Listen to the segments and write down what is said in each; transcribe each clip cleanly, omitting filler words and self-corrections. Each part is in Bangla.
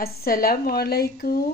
আসসালামু আলাইকুম।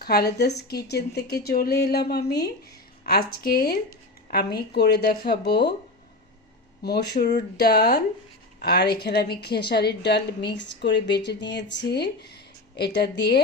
খালেদাস কিচেন থেকে চলে এলাম আমি। আজকে আমি করে দেখাবো মসুর ডাল, আর এখানে আমি খেসারির ডাল মিক্স করে বেটে নিয়েছি। এটা দিয়ে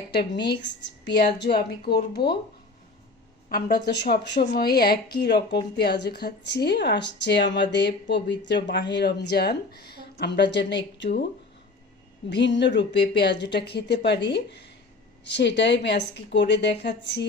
একটা মিক্সড পেঁয়াজু আমি করব। আমরা তো সব সময় একই রকম পেঁয়াজু খাচ্ছি, আসছে আমাদের পবিত্র মাহে রমজান, আমরা যেন একটু ভিন্ন রূপে পেঁয়াজুটা খেতে পারি, সেটাই আমি আজকে করে দেখাচ্ছি।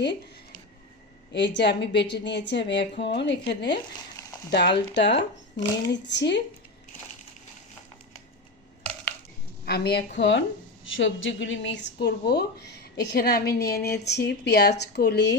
এই যে আমি বেটে নিয়েছি, আমি এখন এখানে ডালটা নিয়ে নিচ্ছি। আমি এখন সবজিগুলি মিক্স করব। এখানে আমি নিয়ে নিয়েছি পেঁয়াজ কলি,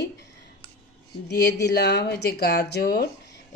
দিয়ে দিলাম এই যে গাজর,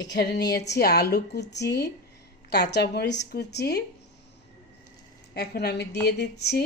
এখানে নিয়েছি আলু কুচি, কাঁচামরিচ কুচি, এখন আমি দিয়ে দিচ্ছি।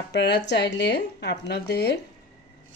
আপনারা চাইলে আপনাদের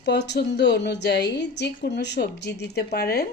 পছন্দ অনুযায়ী যে কোনো সবজি দিতে পারেন।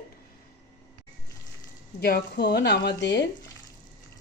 যখন আমাদের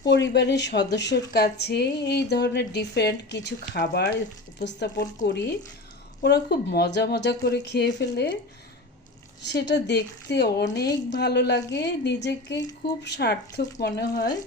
পরিবারের সদস্যর কাছে এই ধরনের ডিফারেন্ট কিছু খাবার উপস্থাপন করি, ওরা খুব মজা মজা করে খেয়ে ফেলে। সেটা দেখতে অনেক ভালো লাগে, নিজেকে খুব সার্থক মনে হয়।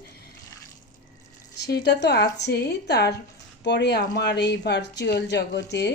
সেটা তো আছেই, তারপরে আমার এই ভার্চুয়াল জগতে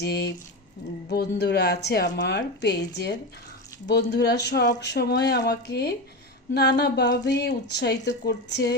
যে বন্ধুরা আছে, আমার পেজের বন্ধুরা সব সময় আমাকে নানাভাবে উৎসাহিত করছে,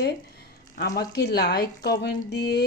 আমাকে লাইক কমেন্ট দিয়ে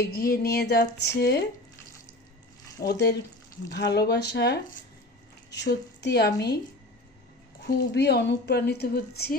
এগিয়ে নিয়ে যাচ্ছে। ওদের ভালোবাসা সত্যি আমি খুবই অনুপ্রাণিত হচ্ছি।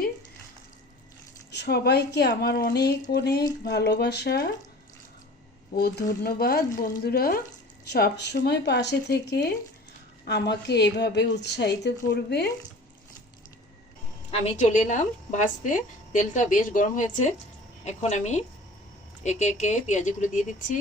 সবাইকে আমার অনেক অনেক ভালোবাসা ও ধন্যবাদ। বন্ধুরা সব সময় পাশে থেকে আমাকে এভাবে উৎসাহিত করবে। আমি চলে এলাম ভাজতে, তেলটা বেশ গরম হয়েছে। এখন আমি একে একে পেঁয়াজগুলো দিয়ে দিচ্ছি।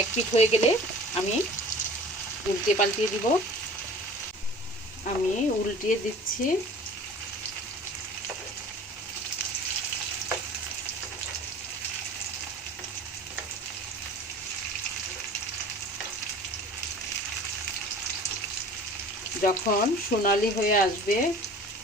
এক পিঠ হয়ে গেলে আমি উল্টে পাল্টিয়ে দিব। আমি উল্টিয়ে দিচ্ছি। যখন সোনালি হয়ে আসবে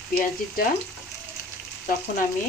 পেঁয়াজিটা, তখন আমি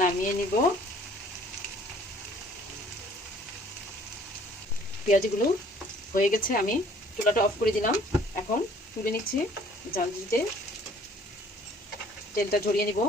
নামিয়ে নিব। পেঁয়াজগুলো হয়ে গেছে, আমি চুলাটা অফ করে দিলাম। এখন তুলে নিচ্ছি ঝালঝিতে, তেলটা ঝরিয়ে নিব।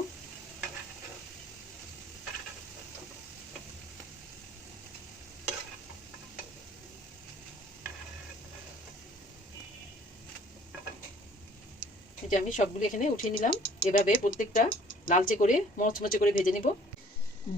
এই যে আমি সবগুলো এখানে উঠিয়ে নিলাম। এভাবে প্রত্যেকটা লালচে করে মচমচে করে ভেজে নিব।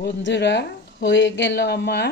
বন্ধুরা হয়ে গেল আমার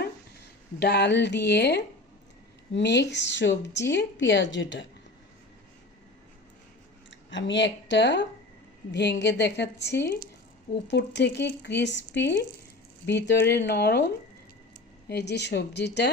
ডাল দিয়ে মিক্স সবজি পেঁয়াজুটা। আমি একটা ভেঙে দেখাচ্ছি, উপর থেকে ক্রিস্পি, ভিতরে নরম। এই যে সবজিটা,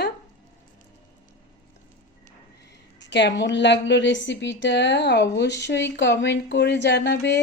কেমন লাগলো রেসিপিটা অবশ্যই কমেন্ট করে জানাবে।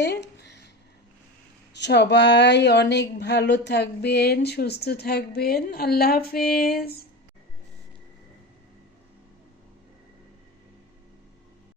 সবাই অনেক ভালো থাকবেন, সুস্থ থাকবেন। আল্লাহ হাফেজ।